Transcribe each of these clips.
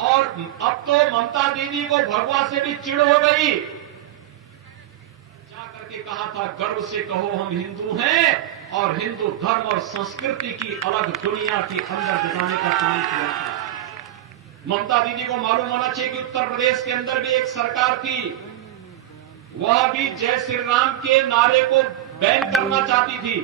और अब तो ममता दीदी को भगवा से भी चिढ़ हो गई। जाकर के कहा था गर्व से कहो हम हिंदू हैं, और हिंदू धर्म और संस्कृति की अलग दुनिया के अंदर बताने का काम किया था। ममता दीदी को मालूम होना चाहिए कि उत्तर प्रदेश के अंदर भी एक सरकार थी, वह भी जय श्री राम के नारे को बैन करना चाहती थी।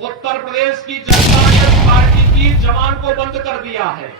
उत्तर प्रदेश की जनता पार्टी की जवान को बंद कर दिया है।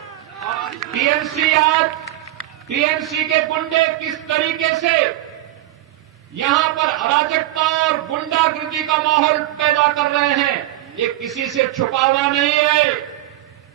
टीएमसी के गुंडे किस तरीके से यहां पर अराजकता और गुंडागर्दी का माहौल पैदा कर रहे हैं, ये किसी से छुपा हुआ नहीं है।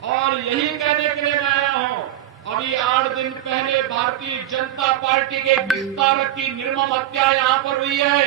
और यही कहने के लिए मैं आया हूं, अभी 8 दिन पहले भारतीय जनता पार्टी के विस्तारक की निर्मम हत्या यहां पर हुई है,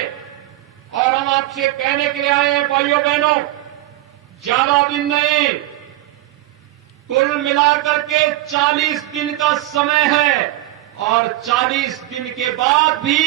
और हम आपसे कहने के लिए आए हैं भाइयों बहनों, ज्यादा दिन नहीं, कुल मिलाकर के 40 दिन का समय है, और 40 दिन के बाद भी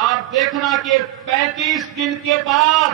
आप देखना कि 35 दिन के बाद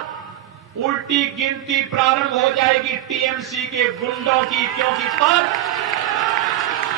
उल्टी गिनती प्रारंभ हो जाएगी टीएमसी के गुंडों की, क्योंकि तब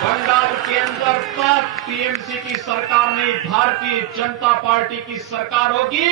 बंगाल के अंदर तब टीएमसी की सरकार नहीं, भारतीय जनता पार्टी की सरकार होगी,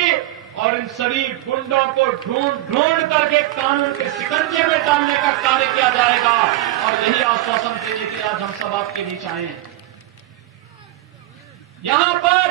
और इन सभी गुंडों को ढूंढ करके कानून के शिकंजे में डालने का कार्य किया जाएगा। और यही आश्वासन देने के लिए आज हम सब आपके बीच आए हैं। यहां पर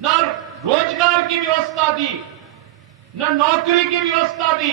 न रोजगार की व्यवस्था दी, न नौकरी की व्यवस्था दी,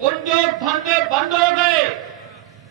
उद्योग धंधे बंद हो गए।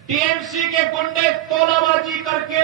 टीएमसी के गुंडे तोलाबाजी करके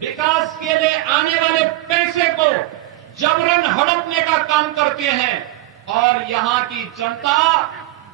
विकास के लिए आने वाले पैसे को जबरन हड़पने का काम करते हैं, और यहां की जनता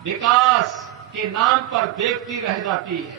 विकास के नाम पर देखती रह जाती है।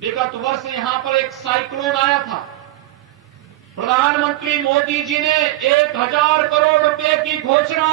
विगत वर्ष यहां पर एक साइक्लोन आया था, प्रधानमंत्री मोदी जी ने 1000 करोड़ रुपए की घोषणा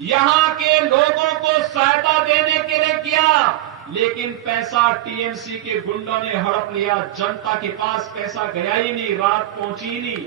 यहां के लोगों को सहायता देने के लिए किया, लेकिन पैसा टीएमसी के गुंडों ने हड़प लिया। जनता के पास पैसा गया ही नहीं, रात पहुंची ही नहीं,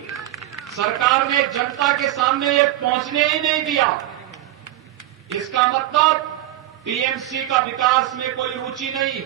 सरकार ने जनता के सामने ये पहुंचने ही नहीं दिया। इसका मतलब टीएमसी का विकास में कोई रुचि नहीं।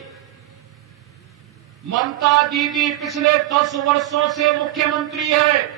ममता दीदी पिछले 10 वर्षों से मुख्यमंत्री है,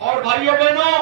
और भाइयों बहनों,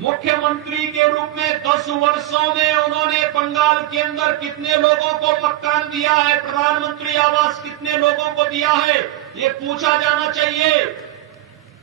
मुख्यमंत्री के रूप में 10 वर्षों में उन्होंने बंगाल के अंदर कितने लोगों को मकान दिया है, प्रधानमंत्री आवास कितने लोगों को दिया है, ये पूछा जाना चाहिए।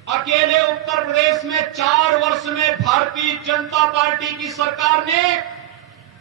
अकेले उत्तर प्रदेश में 4 वर्ष में भारतीय जनता पार्टी की सरकार ने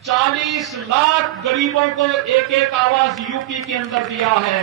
40 लाख गरीबों को एक एक आवास यूपी के अंदर दिया है।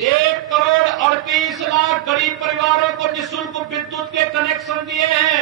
1,38,00,000 गरीब परिवारों को निःशुल्क विद्युत के कनेक्शन दिए हैं।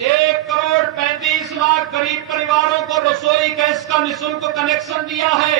1,35,00,000 गरीब परिवारों को रसोई गैस का निःशुल्क कनेक्शन दिया है।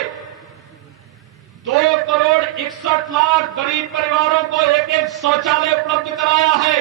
2,61,00,000 गरीब परिवारों को एक एक शौचालय उपलब्ध कराया है।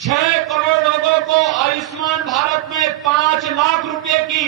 6 करोड़ लोगों को आयुष्मान भारत में 5 लाख रुपए की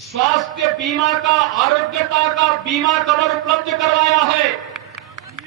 स्वास्थ्य बीमा का, आरोग्यता का बीमा कवर उपलब्ध करवाया है।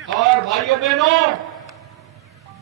और भाइयों बहनों,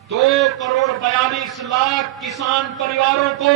2,42,00,000 किसान परिवारों को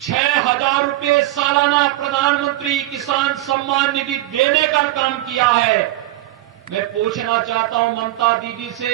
6,000 रुपए सालाना प्रधानमंत्री किसान सम्मान निधि देने का काम किया है। मैं पूछना चाहता हूं ममता दीदी से,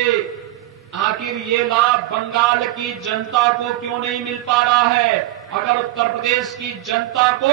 आखिर ये लाभ बंगाल की जनता को क्यों नहीं मिल पा रहा है? अगर उत्तर प्रदेश की जनता को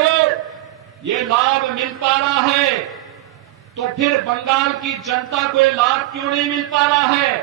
ये लाभ मिल पा रहा है, तो फिर बंगाल की जनता को ये लाभ क्यों नहीं मिल पा रहा है?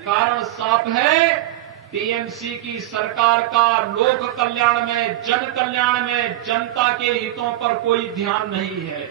कारण साफ है, टीएमसी की सरकार का लोक कल्याण में, जन कल्याण में, जनता के हितों पर कोई ध्यान नहीं है।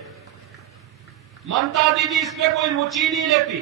ममता दीदी इसमें कोई रुचि नहीं लेती,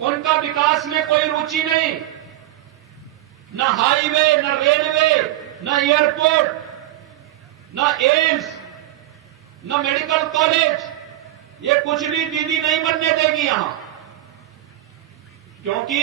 उनका विकास में कोई रुचि नहीं। न हाईवे, न रेलवे, न एयरपोर्ट, न एम्स, न मेडिकल कॉलेज, ये कुछ भी दीदी नहीं बनने देगी यहां, क्योंकि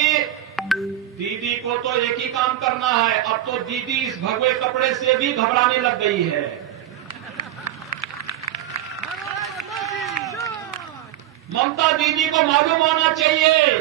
दीदी को तो एक ही काम करना है। अब तो दीदी इस भगवे कपड़े से भी घबराने लग गई है। ममता दीदी को मालूम होना चाहिए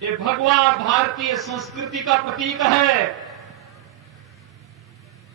कि भगवा भारतीय संस्कृति का प्रतीक है।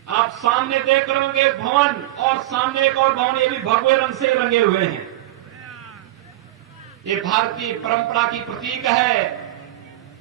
आप सामने देख रहे होंगे भवन, और सामने एक और भवन, ये भी भगवे रंग से रंगे हुए हैं। ये भारतीय परंपरा की प्रतीक है।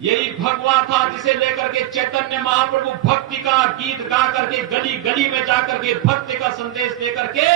यही भगवा था जिसे लेकर के चैतन्य महाप्रभु भक्ति का गीत गा करके गली गली में जाकर के भक्ति का संदेश देकर के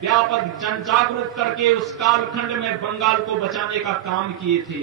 व्यापक जन जागरूक करके उस कालखंड में बंगाल को बचाने का काम किए थे।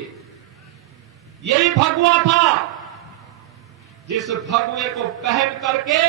यही भगवा था जिस भगवे को पहन करके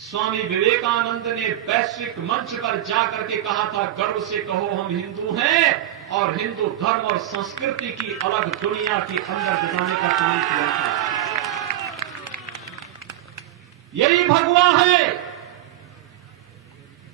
स्वामी विवेकानंद ने वैश्विक मंच पर जाकर के कहा था, गर्व से कहो हम हिंदू हैं, और हिंदू धर्म और संस्कृति की अलग दुनिया के अंदर बताने का काम किया था। यही भगवा है।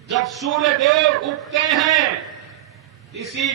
जब सूर्य देव उगते हैं, इसी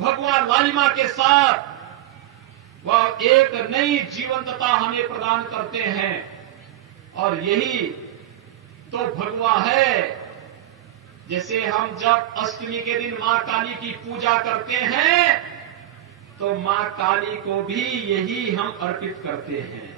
भगवा लालिमा के साथ वह एक नई जीवंतता हमें प्रदान करते हैं। और यही तो भगवा है। जैसे हम जब अष्टमी के दिन मां काली की पूजा करते हैं, तो मां काली को भी यही हम अर्पित करते हैं,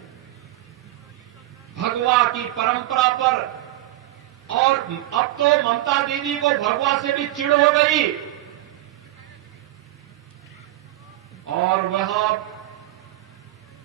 भगवा की परंपरा पर। और अब तो ममता दीदी को भगवा से भी चिढ़ हो गई, और वह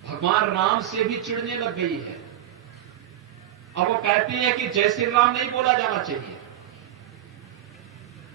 भगवान राम से भी चिढ़ने लग गई है। अब वो कहती है कि जय श्री राम नहीं बोला जाना चाहिए।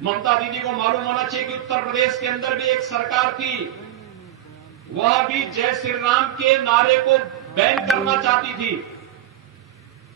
ममता दीदी को मालूम होना चाहिए कि उत्तर प्रदेश के अंदर भी एक सरकार थी, वह भी जय श्री राम के नारे को बैन करना चाहती थी।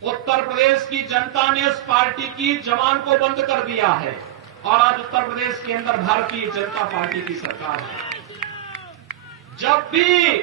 उत्तर प्रदेश की जनता ने उस पार्टी की जबान को बंद कर दिया है, और आज उत्तर प्रदेश के अंदर भारतीय जनता पार्टी की सरकार है। जब भी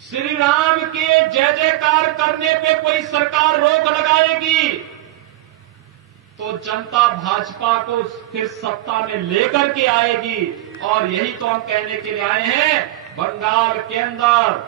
श्री राम के जय जयकार करने पे कोई सरकार रोक लगाएगी, तो जनता भाजपा को फिर सत्ता में लेकर के आएगी। और यही तो हम कहने के लिए आए हैं। बंगाल के अंदर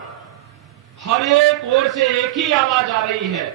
हर एक ओर से एक ही आवाज आ रही है,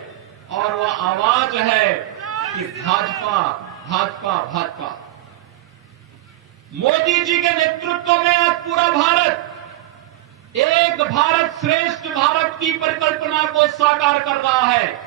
और वह आवाज है कि भाजपा भाजपा भाजपा। मोदी जी के नेतृत्व में आज पूरा भारत एक भारत श्रेष्ठ भारत की परिकल्पना को साकार कर रहा है।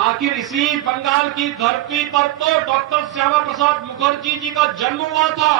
आखिर इसी बंगाल की धरती पर तो डॉक्टर श्यामा प्रसाद मुखर्जी जी का जन्म हुआ था,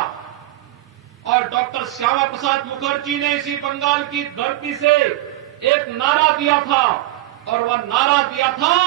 और डॉक्टर श्यामा प्रसाद मुखर्जी ने इसी बंगाल की धरती से एक नारा दिया था, और वह नारा दिया था,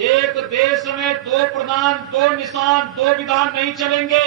एक देश में दो प्रधान, दो निशान, दो विधान नहीं चलेंगे।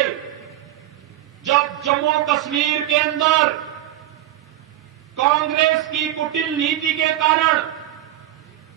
जब जम्मू कश्मीर के अंदर कांग्रेस की कुटिल नीति के कारण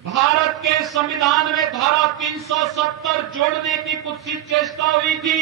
भारत के संविधान में धारा 370 जोड़ने की कुत्सित चेष्टा हुई थी,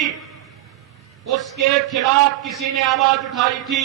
उसके खिलाफ किसी ने आवाज उठाई थी,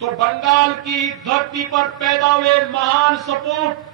तो बंगाल की धरती पर पैदा हुए महान सपूत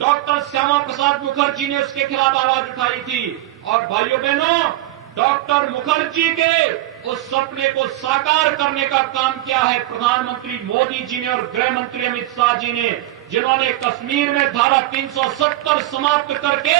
डॉक्टर श्यामा प्रसाद मुखर्जी ने उसके खिलाफ आवाज उठाई थी। और भाइयों बहनों, डॉक्टर मुखर्जी के उस सपने को साकार करने का काम किया है प्रधानमंत्री मोदी जी ने और गृह मंत्री अमित शाह जी ने, जिन्होंने कश्मीर में धारा 370 समाप्त करके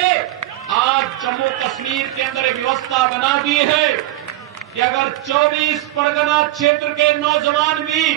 आज जम्मू कश्मीर के अंदर एक व्यवस्था बना दी है कि अगर 24 परगना क्षेत्र के नौजवान भी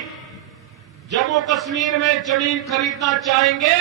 जम्मू कश्मीर में जमीन खरीदना चाहेंगे,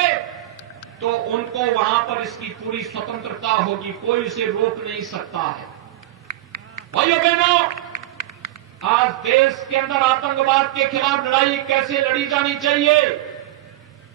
तो उनको वहां पर इसकी पूरी स्वतंत्रता होगी, कोई इसे रोक नहीं सकता है। भाइयों बहनों, आज देश के अंदर आतंकवाद के खिलाफ लड़ाई कैसे लड़ी जानी चाहिए,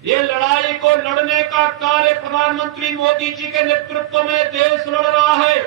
ये लड़ाई को लड़ने का कार्य प्रधानमंत्री मोदी जी के नेतृत्व में देश लड़ रहा है।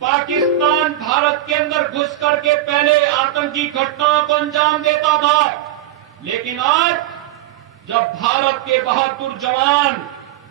पाकिस्तान भारत के अंदर घुस करके पहले आतंकी घटनाओं को अंजाम देता था, लेकिन आज जब भारत के बहादुर जवान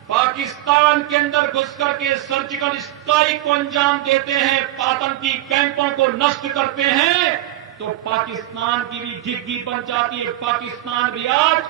पाकिस्तान के अंदर घुस करके सर्जिकल स्ट्राइक को अंजाम देते हैं, आतंकी कैंपों को नष्ट करते हैं, तो पाकिस्तान की भी झिग्गी बन जाती है। पाकिस्तान भी आज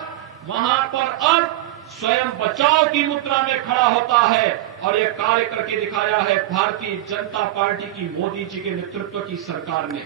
वहां पर अब स्वयं बचाव की मुद्रा में खड़ा होता है, और यह कार्य करके दिखाया है भारतीय जनता पार्टी की मोदी जी के नेतृत्व की सरकार ने।